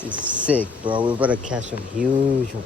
This is sick, bro. We're about to catch some huge one.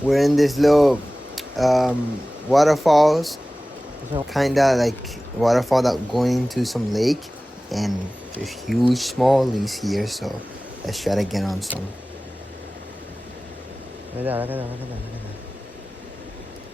We're in this little waterfalls. Kinda like waterfall that going into some lake. And there's huge small leaves here, so let's try to get on some. Look at that.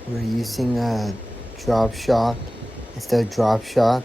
We're using a drop shot. Instead of drop shot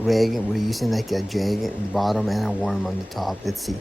rig, we're using like a jig at the bottom and a worm on the top. Let's see.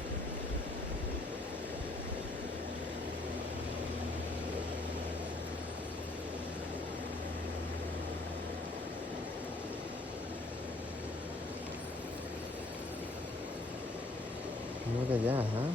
Look at that, huh?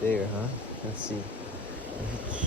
Bigger, huh? Let's see.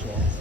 Yes,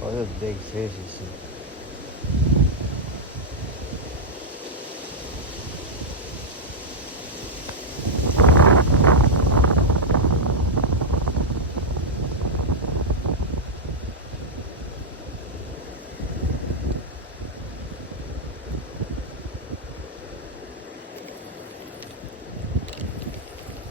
oh, those big fish, you see.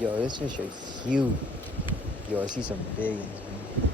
Yo, this fish is huge. Yo, I see some big ones, man.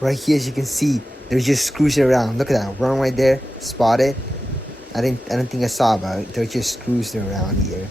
Right here, as you can see, they're just cruising around. Look at that, run right there, spotted. I don't think I saw about it. They're just cruising around here,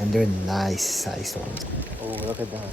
and they're nice sized ones. Oh, look at that.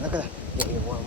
Look at that. Yeah, one.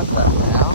What the hell?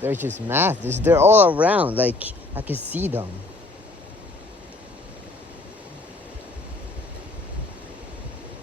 They're just massive. They're all around. Like, I can see them.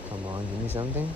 Come on, give me something.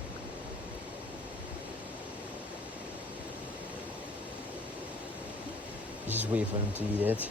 Just wait for them to eat it.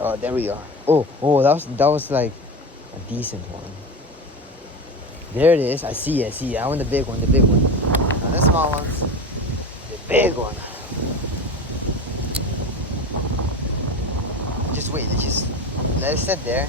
Oh, there we are. Oh, that was like a decent one. There it is. I see it. I want the big one. Not the small ones. The big one. Just wait. Just let it sit there.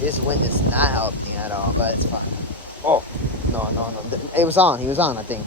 This wind is not helping at all, but it's fine. Oh, no. It was on. He was on, I think.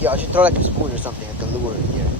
Yo, I should throw like a spoon or something, like a lure in here.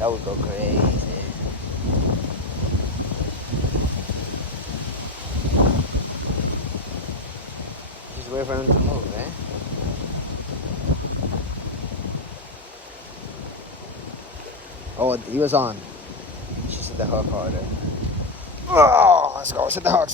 That would go crazy. Just wait for him to move, eh? Oh, he was on. She set the hook harder. Oh, let's go. Set the hook.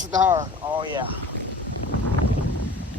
Oh, yeah.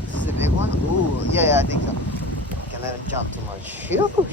This is a big one? Ooh, yeah, I think so. Can't let him jump too much. Phew. Look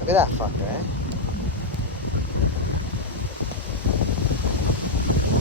at that fucker, eh?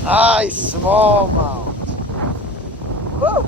Nice smallmouth. Woo!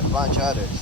A bunch of others.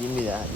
Give me that.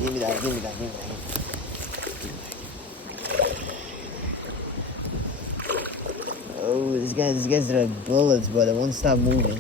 Oh, this These guys are like bullets, but they won't stop moving.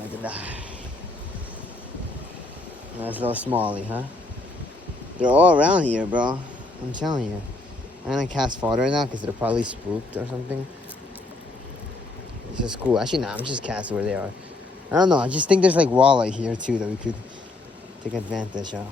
Look at that. Nice little smallie, huh? They're all around here, bro. I'm telling you. I'm gonna cast fodder now because they're probably spooked or something. This is cool. Actually, nah, I'm just casting where they are. I don't know. I just think there's like walleye here too that we could take advantage of.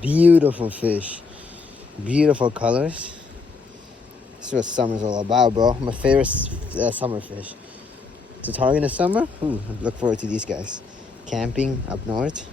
Beautiful fish. Beautiful colors. This is what summer's all about, bro. My favorite summer fish. To target in the summer? Ooh, look forward to these guys. Camping up north.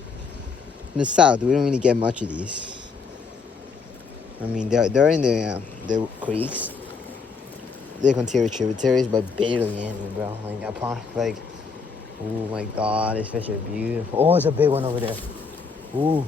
In the south, we don't really get much of these. I mean, they're in the creeks. They consider tributaries, but barely in, bro. Oh my god, these fish are beautiful. Oh, it's a big one over there. Ooh.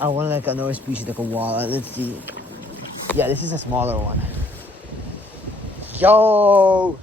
I want like another species, like a walleye. Let's see. Yeah, this is a smaller one. Yo!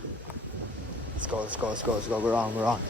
Let's go. We're on.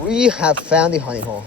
We have found the honey hole.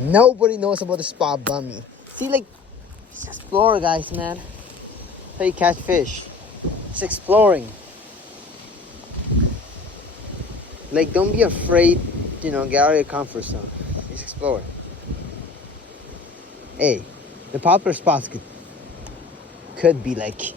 Nobody knows about the spot but me. See, like, just explore, guys, man. That's how you catch fish. Just exploring. Like, don't be afraid, get out of your comfort zone. Just explore. Hey, the popular spots could be like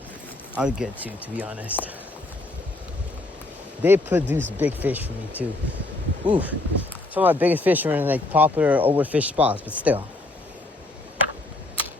are good too, to be honest. They produce big fish for me too. Oof. Some of my biggest fish are in like popular overfished spots, but still.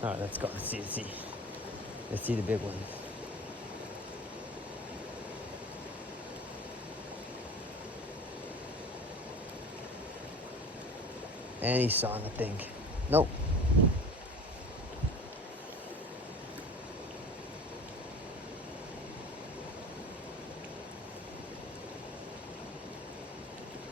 Alright, let's go. Let's see. Let's see the big one. And he's on, I think. Nope.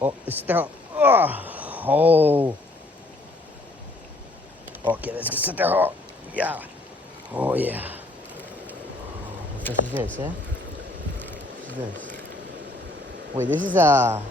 Oh, it's still. Oh. Okay, let's go sit there. Oh, yeah. Oh, yeah. What fish is this, yeah? What is this? Wait, this is a.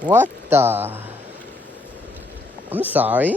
What the? I'm sorry.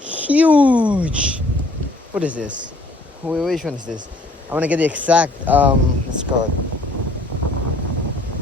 Huge. What is this? Wait, which one is this? I want to get the exact, let's call it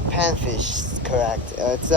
panfish, correct. It's,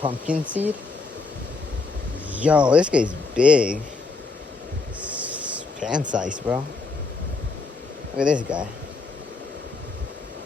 pumpkin seed. Yo, this guy's big. It's pan size, bro. Look at this guy.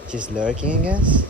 Just lurking, I guess.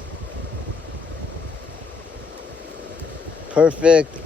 Perfect,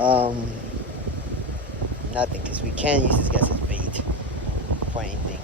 nothing, because we can't use this guy as bait for anything.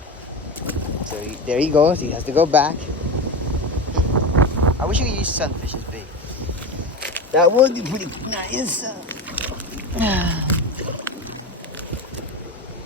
So there he goes. He has to go back. I wish you could use sunfish as bait. That would be pretty nice.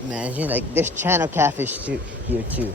Imagine, like, there's channel catfish here too.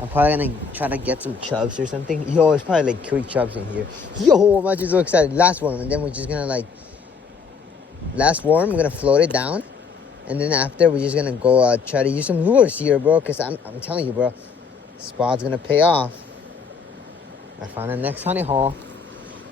I'm probably gonna try to get some chubs or something. Yo, it's probably like creek chubs in here. Yo, I'm actually so excited. Last worm, and then we're just gonna we're gonna float it down. And then after, we're just gonna go try to use some lures here, bro. Because I'm telling you, bro, spot's gonna pay off. I found the next honey hole.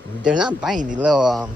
They're not biting the little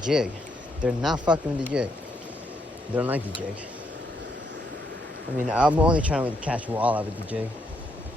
jig. They're not fucking with the jig. They don't like the jig. I mean, I'm only trying to catch walleye with the jig.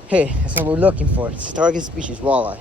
Hey, that's what we're looking for. It's a target species, walleye.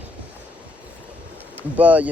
But,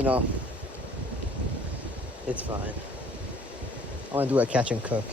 it's fine. I want to do a catch and cook.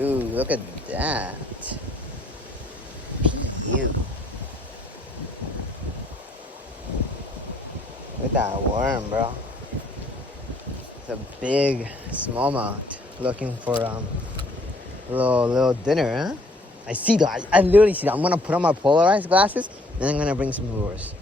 Look at that. Look at that worm, bro. It's a big smallmouth looking for little dinner, huh? I see them. I literally see them. I'm gonna put on my polarized glasses and I'm gonna bring some lures.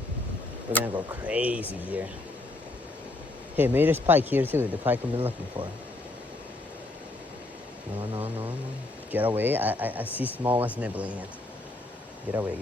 We're gonna go crazy here. Hey, maybe there's pike here too. The pike I've been looking for. No. Get away. I see small ones nibbling it. Get away.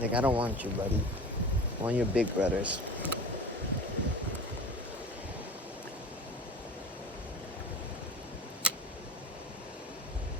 Like, I don't want you, buddy. I want your big brothers.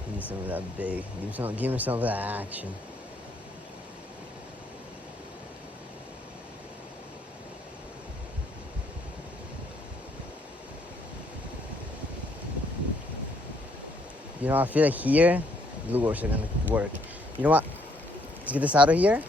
Give me some of that big. Give me some of that action. You know, I feel like here, lures are gonna work. You know what? Let's get this out of here.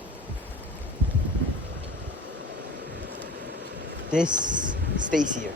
This stays here.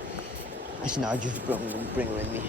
Actually, no, I'll just bring it with me.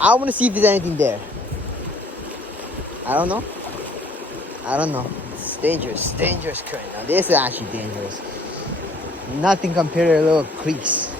I want to see if there's anything there. I don't know. It's dangerous current. Now, this is actually dangerous. Nothing compared to little creeks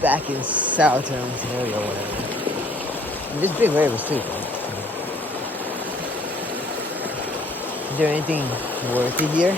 back in southern Ontario or whatever. And this big wave is too. Is there anything worth it here?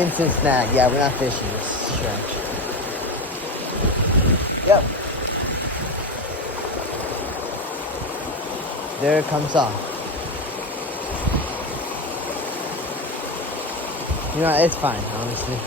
Instant snag. Yeah, we're not fishing this stretch. Yep. There it comes off. You know, it's fine, honestly.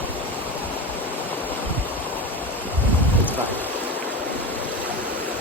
It's fine.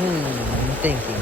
I'm thinking.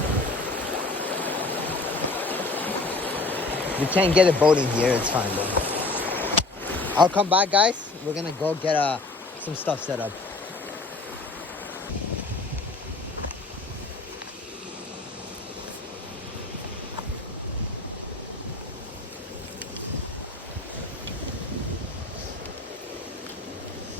We can't get a boat in here, it's fine though. I'll come back, guys. We're gonna go get some stuff set up.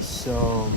So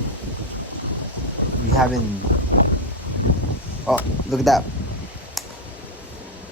we haven't. Oh, look at that!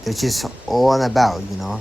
They're just all and about, you know.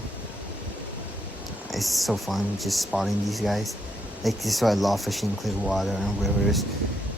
It's so fun just spotting these guys. Like, this is why I love fishing clear water and rivers.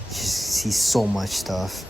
Just see so much stuff.